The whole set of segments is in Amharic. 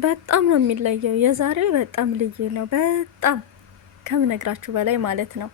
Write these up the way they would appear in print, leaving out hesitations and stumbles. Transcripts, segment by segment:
በጣም ነው የሚለየው። የዛሬው በጣም ልዩ ነው። በጣም ከምነግራችሁ በላይ ማለት ነው።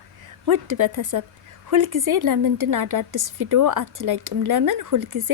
ውድ ቤተሰብ ሁልጊዜ ለምንድን አዳዲስ ቪዲዮ አትለቂም? ለምን ሁልጊዜ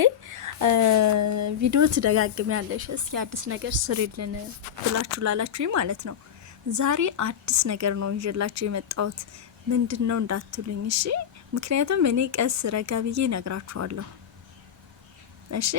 ቪዲዮ ትደጋግሚያለሽ? እስኪ አዲስ ነገር ስሪልን ብላችሁ ላላችሁ ማለት ነው። ዛሬ አዲስ ነገር ነው ይዤላችሁ የመጣሁት። ምንድን ነው እንዳትሉኝ እሺ። ምክንያቱም እኔ ቀስ ረጋ ብዬ ነግራችኋለሁ። እሺ።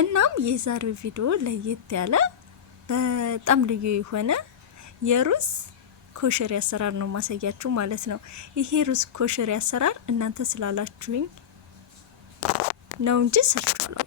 እናም የዛሬው ቪዲዮ ለየት ያለ በጣም ልዩ የሆነ የሩዝ ኮሸሪ አሰራር ነው ማሳያችሁ ማለት ነው። ይሄ ሩዝ ኮሸሪ አሰራር እናንተ ስላላችሁኝ ነው እንጂ ሰርቻለሁ።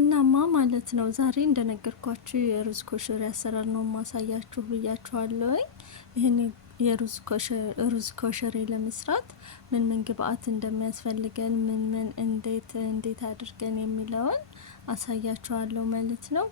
እናማ ማለት ነው ዛሬ እንደነገርኳችሁ የሩዝ ኮሸሪ አሰራር ነው ማሳያችሁ ብያችኋለሁ። ይሄን የሩዝ ኮሸሪ ለመስራት ምን ምን ግብአት እንደሚያስፈልገን ምን እንዴት አድርገን የሚለውን አሳያችኋለሁ ማለት ነው።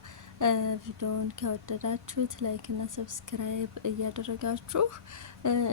ቪዲዮውን ከወደዳችሁት ላይክ እና ሰብስክራይብ እያደረጋችሁ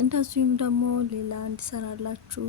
እንደዚሁም ደግሞ ሌላ እንዲሰራላችሁ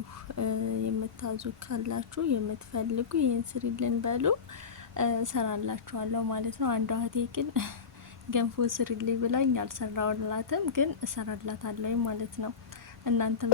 የምታዙ ካላችሁ የምትፈልጉ ይሄን ስሪልን በሉ እሰራላችኋለሁ ማለት ነው። አንዷ እህቴ ግን ገንፎ ስሪልኝ ብላኝ አልሰራውላትም፣ ግን እሰራላታለሁ ማለት ነው። እናንተም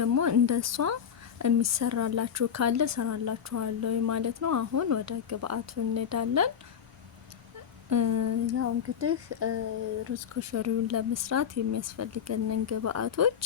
ደግሞ እንደሷ የሚሰራላችሁ ካለ እሰራላችኋለሁ ማለት ነው። አሁን ወደ ግብአቱ እንሄዳለን። ያው እንግዲህ ሩዝ ኮሸሪውን ለመስራት የሚያስፈልገንን ግብአቶች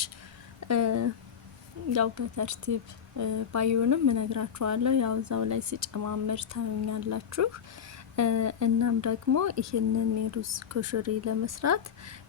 ያው በተርቲብ ባይሆንም እነግራችኋለሁ። ያው እዛው ላይ ሲጨማምር ታዩኛላችሁ። እናም ደግሞ ይሄንን የሩዝ ኮሸሪ ለመስራት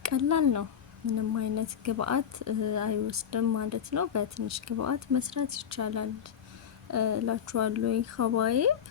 ቀላል ነው። ምንም አይነት ግብአት አይወስድም ማለት ነው። በትንሽ ግብአት መስራት ይቻላል እላችኋለሁ ኸባይብ።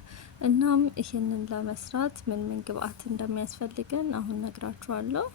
እናም ይሄንን ለመስራት ምን ግብአት እንደሚያስፈልገን አሁን እነግራችኋለሁ።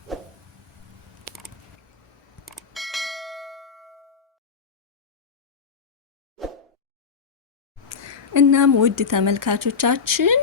እናም ውድ ተመልካቾቻችን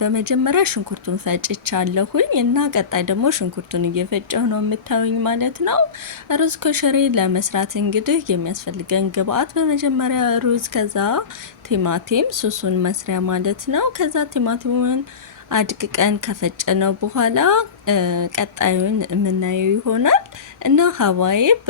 በመጀመሪያ ሽንኩርቱን ፈጭቻለሁኝ እና ቀጣይ ደግሞ ሽንኩርቱን እየፈጨሁ ነው የምታዩኝ ማለት ነው። ሩዝ ኮሸሪ ለመስራት እንግዲህ የሚያስፈልገን ግብአት በመጀመሪያ ሩዝ፣ ከዛ ቲማቲም ሱሱን መስሪያ ማለት ነው። ከዛ ቲማቲሙን አድቅቀን ከፈጨነው በኋላ ቀጣዩን የምናየው ይሆናል እና ሀባይብ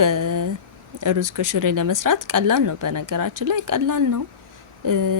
ሩዝ ኮሸሪ ለመስራት ቀላል ነው። በነገራችን ላይ ቀላል ነው።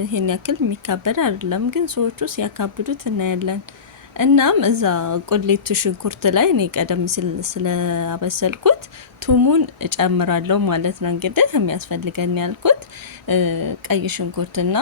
ይሄን ያክል የሚካበድ አይደለም፣ ግን ሰዎቹ ሲያካብዱት እናያለን። እናም እዛ ቁሌቱ ሽንኩርት ላይ እኔ ቀደም ሲል ስለአበሰልኩት ቱሙን እጨምራለሁ ማለት ነው። እንግዲህ የሚያስፈልገን ያልኩት ቀይ ሽንኩርትና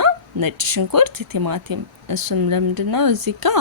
ነጭ ሽንኩርት፣ ቲማቲም። እሱም ለምንድነው እዚህ ጋር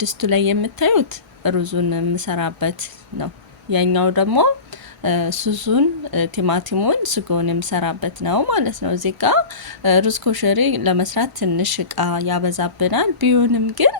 ድስቱ ላይ የምታዩት ሩዙን የምሰራበት ነው። ያኛው ደግሞ ሱሱን ቲማቲሙን ስጎን የምሰራበት ነው ማለት ነው። እዚህ ጋር ሩዝ ኮሸሪ ለመስራት ትንሽ እቃ ያበዛብናል። ቢሆንም ግን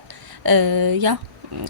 ያ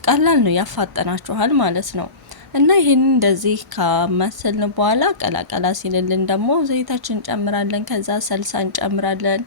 ቀላል ነው፣ ያፋጠናችኋል ማለት ነው። እና ይሄን እንደዚህ ካመሰልን በኋላ ቀላቀላ ሲልልን ደግሞ ዘይታችን እንጨምራለን። ከዛ ሰልሳ እንጨምራለን።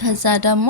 ከዛ ደግሞ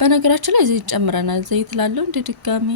በነገራችን ላይ ዘይት ጨምረናል። ዘይት ላለው እንደ ድጋሚ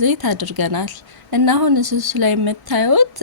ዘይት አድርገናል። እና አሁን እሱ ላይ የምታዩት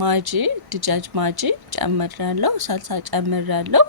ማጂ ድጃጅ ማጂ ጨምሬያለሁ፣ ሳልሳ ጨምሬያለሁ።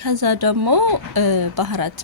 ከዛ ደግሞ ባህራት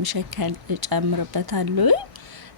ምሸከል እጨምርበታለሁ።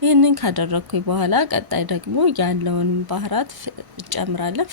ይህንን ካደረኩኝ በኋላ ቀጣይ ደግሞ ያለውን ባህራት እንጨምራለን።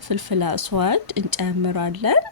ፍልፍል አስዋድ እንጨምራለን።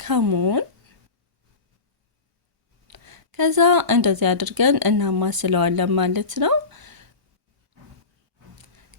ከሙን ከዛ እንደዚህ አድርገን እናማስለዋለን ማለት ነው።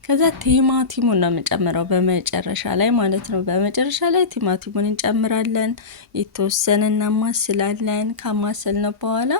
ከዛ ቲማቲሙን ነው የምንጨምረው በመጨረሻ ላይ ማለት ነው። በመጨረሻ ላይ ቲማቲሙን እንጨምራለን፣ የተወሰነ እናማስላለን። ካማሰልነው በኋላ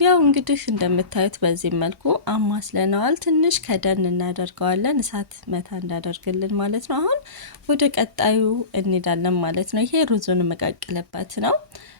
ያው እንግዲህ እንደምታዩት በዚህ መልኩ አማስለነዋል። ትንሽ ከደን እናደርገዋለን እሳት መታ እንዳደርግልን ማለት ነው። አሁን ወደ ቀጣዩ እንሄዳለን ማለት ነው። ይሄ ሩዙን መቀቅልበት ነው።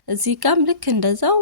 እዚህ ጋም ልክ እንደዛው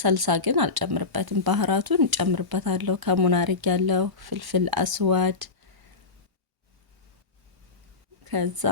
ሰልሳ ግን አልጨምርበትም፣ ባህራቱን እንጨምርበታለሁ። ከሙን አርጊያለሁ፣ ፍልፍል አስዋድ፣ ከዛ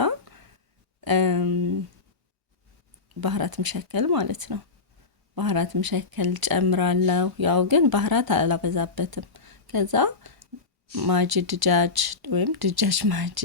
ባህራት መሸከል ማለት ነው። ባህራት መሸከል ጨምራለሁ። ያው ግን ባህራት አላበዛበትም። ከዛ ማጂ ድጃጅ ወይም ድጃጅ ማጂ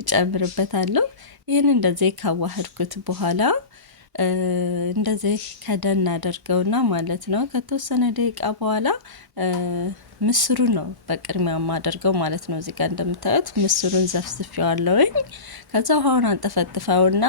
እጨምርበታለሁ። ይህን እንደዚህ ካዋህድኩት በኋላ እንደዚህ ከደን አደርገውና ማለት ነው። ከተወሰነ ደቂቃ በኋላ ምስሩን ነው በቅድሚያ የማደርገው ማለት ነው። እዚህ ጋር እንደምታዩት ምስሩን ዘፍዝፌዋለሁኝ። ከዛ ውሃውን አንጠፈጥፈውና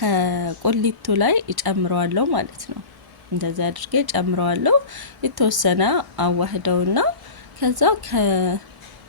ከቁሊቱ ላይ እጨምረዋለሁ ማለት ነው። እንደዚህ አድርጌ እጨምረዋለሁ። የተወሰነ አዋህደውና ከዛ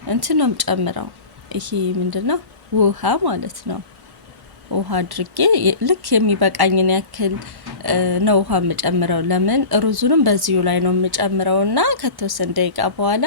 እንትን ነው ጨምረው ይሄ ምንድነው ውሃ ማለት ነው። ውሃ አድርጌ ልክ የሚበቃኝን ያክል ነው ውሃ የምጨምረው። ለምን ሩዙንም በዚሁ ላይ ነው የምጨምረውና ከተወሰነ ደቂቃ በኋላ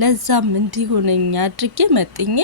ለዛም እንዲሆነኝ አድርጌ መጥኜ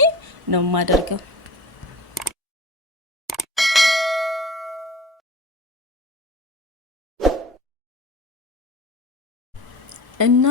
ነው የማደርገው። እና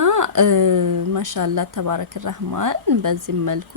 ማሻአላ ተባረክ ረህማን በዚህ መልኩ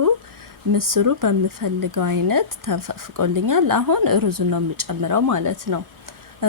ምስሩ በምፈልገው አይነት ተንፈፍቆልኛል። አሁን ሩዙን ነው የምጨምረው ማለት ነው።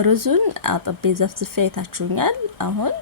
ሩዙን አጥቤ ዘፍዝፌ አይታችሁኛል። አሁን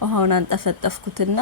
ውሃውን አንጠፈጠፍኩትና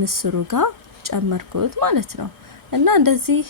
ምስሩ ጋር ጨመርኩት ማለት ነው። እና እንደዚህ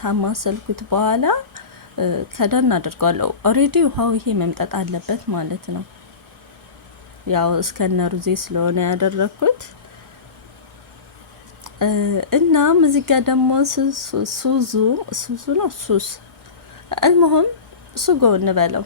ታማሰልኩት በኋላ ከደን አድርጓለሁ። ኦሬዲ ውሃው ይሄ መምጠጥ አለበት ማለት ነው። ያው እስከነ ሩዜ ስለሆነ ያደረኩት እና እዚህ ጋር ደግሞ ሱዙ ነው ሱስ አልሙሁም ሱጎ እንበለው።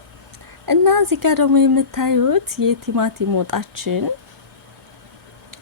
እና እዚህ ጋር ደግሞ የምታዩት የቲማቲም ወጣችን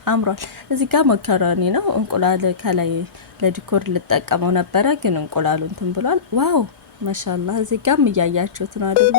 አምሯል። እዚህ ጋር መከራኒ ነው። እንቁላል ከላይ ለዲኮር ልጠቀመው ነበረ፣ ግን እንቁላሉ እንትን ብሏል። ዋው ማሻአላ። እዚህ ጋርም እያያችሁት ነው አይደል?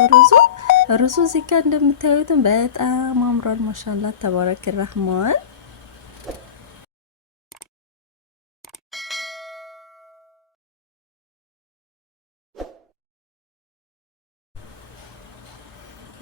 ሩዙ እዚህ ጋር እንደምታዩት በጣም አምሯል። ማሻአላ ተባረክ ረህማን።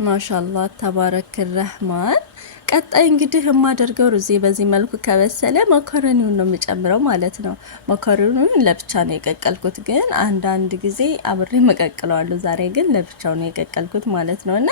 ማሻአላ ተባረክ ረህማን። ቀጣይ እንግዲህ የማደርገው ሩዜ በዚህ መልኩ ከበሰለ መኮረኒውን ነው የምጨምረው ማለት ነው። መኮረኒውን ለብቻ ነው የቀቀልኩት፣ ግን አንዳንድ ጊዜ አብሬ መቀቅለዋለሁ። ዛሬ ግን ለብቻው ነው የቀቀልኩት ማለት ነው። እና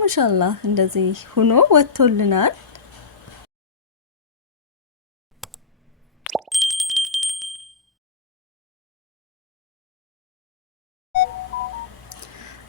ማሻአላ እንደዚህ ሆኖ ወጥቶልናል።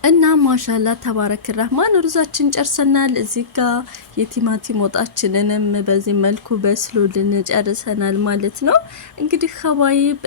እና ማሻአላ ተባረክ ረህማን ሩዛችን ጨርሰናል። እዚህ ጋር የቲማቲም ወጣችንንም በዚህ መልኩ በስሎልን ጨርሰናል ማለት ነው። እንግዲህ ኸባይብ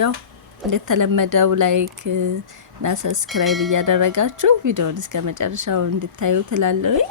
ያው እንደተለመደው ላይክ እና ሰብስክራይብ እያደረጋችሁ ቪዲዮውን እስከ መጨረሻው እንድታዩ ትላለሁኝ።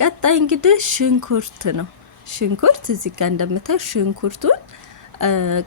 ቀጣይ እንግዲህ ሽንኩርት ነው። ሽንኩርት እዚህ ጋር እንደምታዩ ሽንኩርቱን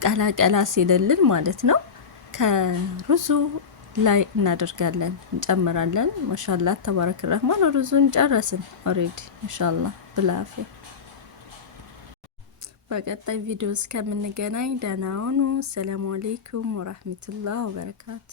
ቀላቀላ ሲልልን ማለት ነው ከሩዙ ላይ እናደርጋለን እንጨምራለን። ማሻአላ ተባረክ ረህማን። ሩዙን ጨረስን ኦሬዲ ማሻአላ ብላፊ። በቀጣይ ቪዲዮ እስከምንገናኝ ደህና ሁኑ። ሰላም አለይኩም ወራህመቱላሂ ወበረካቱ።